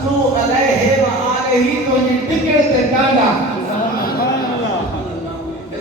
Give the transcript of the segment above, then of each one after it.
सल्लू अलैहि व आलिही तो जी टिकट ते डांडा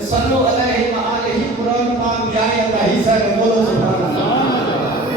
सल्लू अलैहि व आलिही कुरान पाक जाए अल्लाह हिस्सा में बोलो सुभान अल्लाह।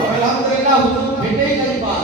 और अल्हम्दुलिल्लाह हुजूर भेटे ही नहीं बात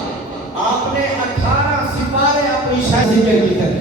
आपने 18 सिपारे अपनी शादी के भीतर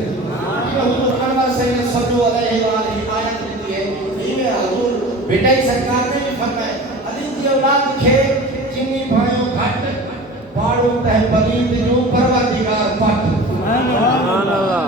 हुजूर अनवर से ने सल्लू अलैहि व आलिही आयत दी है इमे हुजूर भेटे ही सरकार ने भी फरमाया अली जी औलाद खे जिन्नी भाइयों घट पाड़ो तह पलीत जो परवरदिगार पट सुभान अल्लाह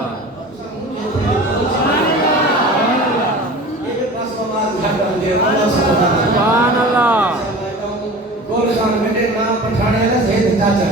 ये बस आवाज घट दे सुभान अल्लाह गोल खान बेटे ना पठाने ना सेठ चाचा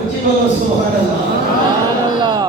ऊंची बोलो सुभान अल्लाह।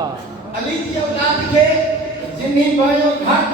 अली की औलाद के जिन्नी भाइयों घट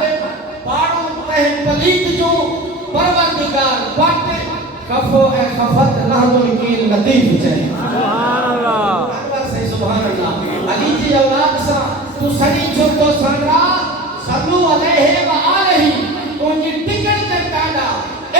पाड़ो तह पलीत जो परवरदिगार पट कफो है खफत लहमुल कील लतीफ चाहिए सुभान अल्लाह अकबर से सुभान अल्लाह। अली जी औलाद सा तू सही जो तो सनरा सल्लू अलैहि व आलिही तो जी टिकट ते कांडा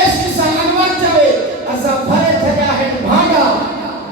इश्क सा अनवर चवे असा भरे थया है भांडा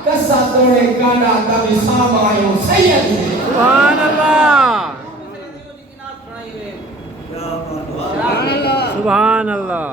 कसा तोड़े कांडा तब साम आयो सैयद सुभान अल्लाह सुभान अल्लाह।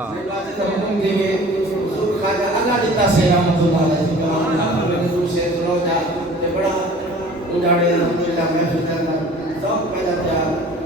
अल्लाह दिता से रहमतुल्लाह अलैहि कलाम ने दूर से रोजा ते बड़ा उजाड़े अल्हम्दुलिल्लाह महफिल का सब पैदा किया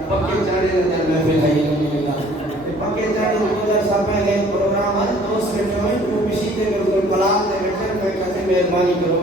पक्के चाड़े ने महफिल है अल्हम्दुलिल्लाह ते पक्के चाड़े 2000 पहले प्रोग्राम हर दोस्त के जो है वो किसी के बिल्कुल कलाम ने बैठे मैं कहते मेहरबानी करो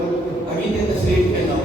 अभी ते तशरीफ ले जाओ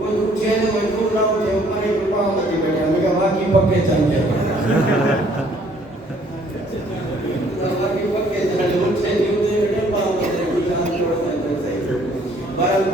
कोई उठे ने कोई दूर ना उठे ऊपर एक रुपया मत बैठे मैं कहा वाकई पक्के चल गए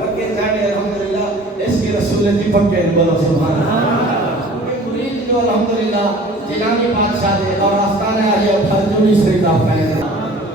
पक्के जाने अल्हम्दुलिल्लाह इसकी रसूल जी पक्के बोलो सुभान अल्लाह। उनके मुरीद जो अल्हम्दुलिल्लाह जिलानी बादशाह दे और आस्थाना आले फरजूनी शरीफ पहले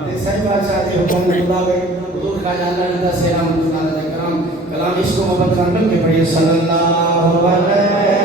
ते सही बादशाह दे हुक्म खुदा वे हुजूर खाजा अल्लाह रजा से रहमतुल्लाह अलैहि करम कलाम इश्क मोहब्बत खान के पढ़िए सल्लल्लाहु अलैहि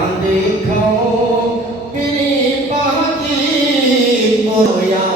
बिना देखो पिरी पाजी मोया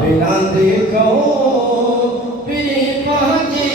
बिना देखो पिरी पाजी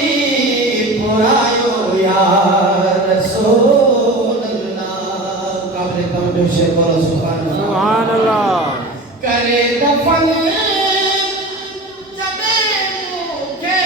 पुरायो यार रसूल अल्लाह काबिल तवज्जो से बोलो सुभान अल्लाह करे दफन जबे मुझे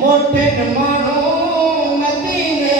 मोटे मानो मदीने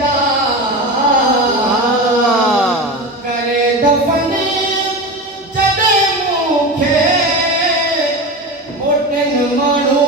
जा करे दफन जबे मुझे मोटे मानो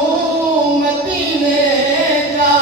मदीने जा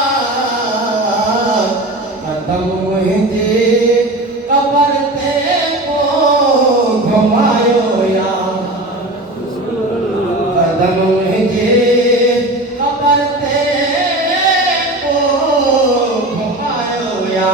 कदम मुझे कबर ते को घुमायो या कदम मुझे कबर ते को घुमायो या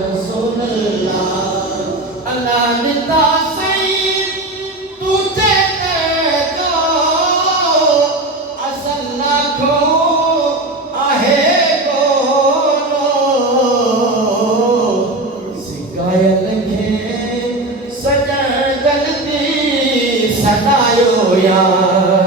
रसूल अल्लाह अल्लाह निता सही तुझे जो असल लाखो आहे गोरो सिकायल खे सजण गलती सदायो या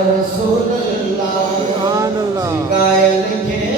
रसूल अल्लाह सिकायल खे